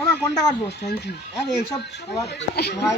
আমার কোনটা কাটবো? Thank you. আরে এইসব ভাই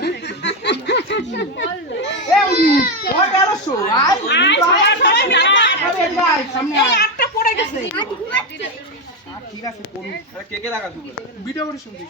ও দেড়শো সামনে আটটা পড়ে গেছে। ঠিক আছে করুন। কে কে লাগা তুমি ভিডিও করে শুনছি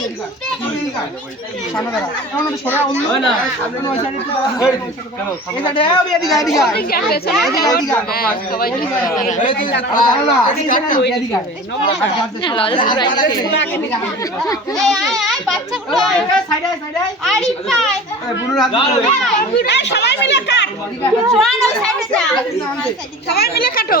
সবাই মিলে কাটো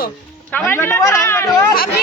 সবাই মিলে হ্যাপি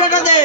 বার্থডে